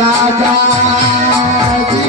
राजा जी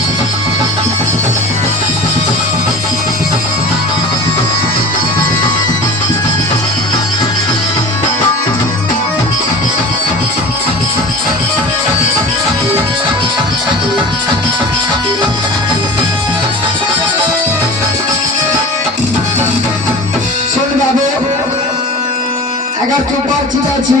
अगर तू बात छी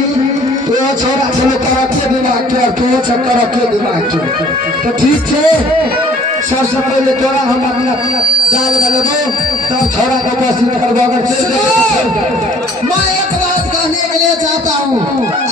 तो छोरा चलो करके दिमाग के और तू चक्कर के दिमाग के तो ठीक है। सबसे पहले तोरा हम अपना जाल लगबो तब छोरा को पसंद करबो। अगर मैं एक बात कहने के लिए चाहता हूँ,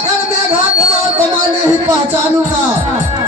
अगर मैं घाट को मैं नहीं पहचानूंगा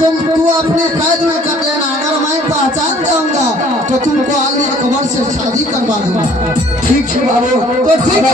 तुम तू अपने कैद में कर लेना। अगर मैं पहचान जाऊंगा तो तुमको अली अकबर से शादी करवा दूंगा। ठीक है बाबू, तो ठीक है।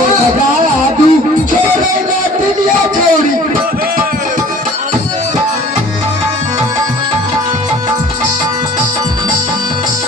आदू छोरे ना दुनिया छोड़ी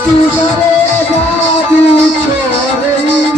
तू रे जादू छोरे रे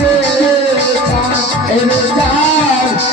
जान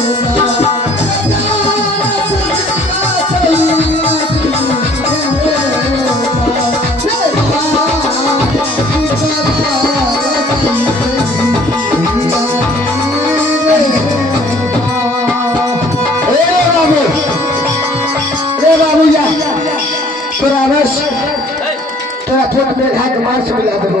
मिला देबो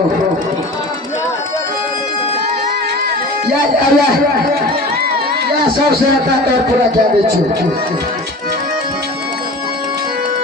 या सबसे आता तो पूरा क्या बेचू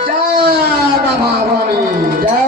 जा बाबा रानी जा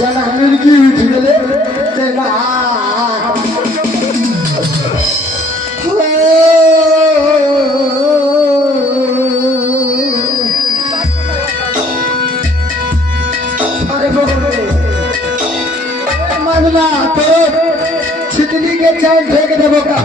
जना मिर्गी उठ गले तेना मनना तो छितली के चाय फेंक देबो का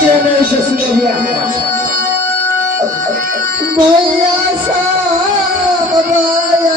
के नहीं से सुनिया भैया साहब भैया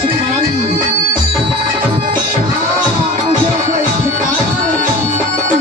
सिखाई मुझे कोई ठिकाना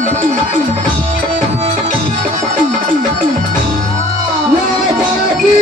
राजा की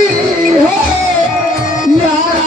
है यारा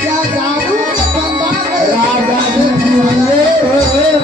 क्या जादू के बंदा है राजा की है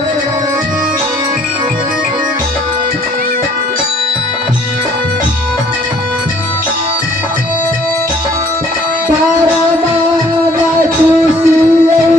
तारा माना खुशी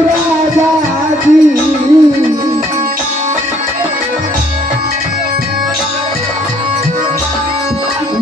राजा जी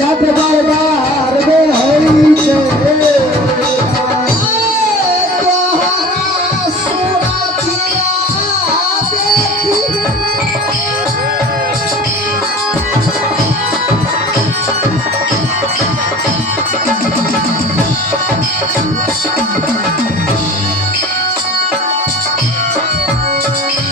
लत बरबार में होई छे तोहरा सुरतिया देखी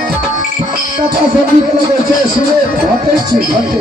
कथा से निकल गए छे सुने घटे छी घटे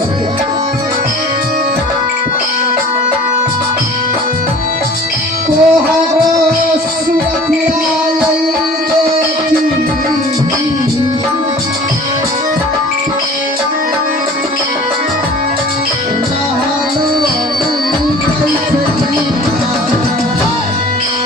तोहरा सुरतिया देखी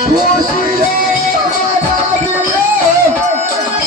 खुशी राजा दिले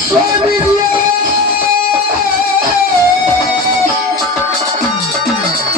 स्वामी दिए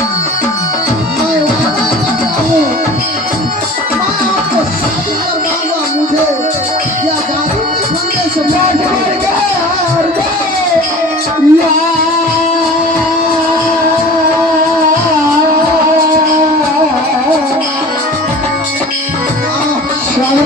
मैं वादा करता हूँ मैं आपको शादी करवाऊंगा मुझे या जादू के फंदे से राज मार बरगार स्वामी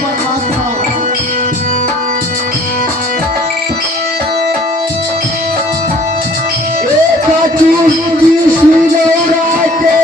परमात्मा एक चीज सिनौरा के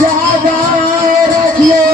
ज्यादा रखियो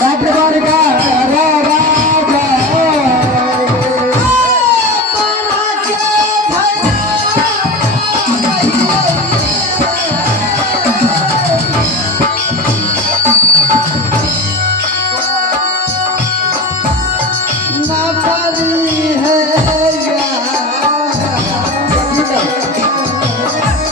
लट बरगार राजा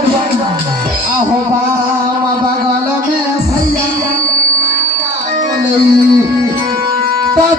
आहो बाबा बगल में भैया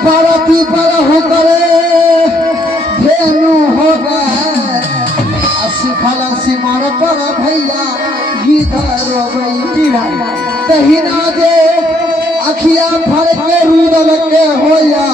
परती पर हो करे धेनु हो गए सिखल सिमर पर भैया गिधर तहिना जे अखिया फर के रुदल के होया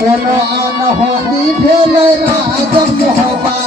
कोनो अनहोनी भेल ना जब होबा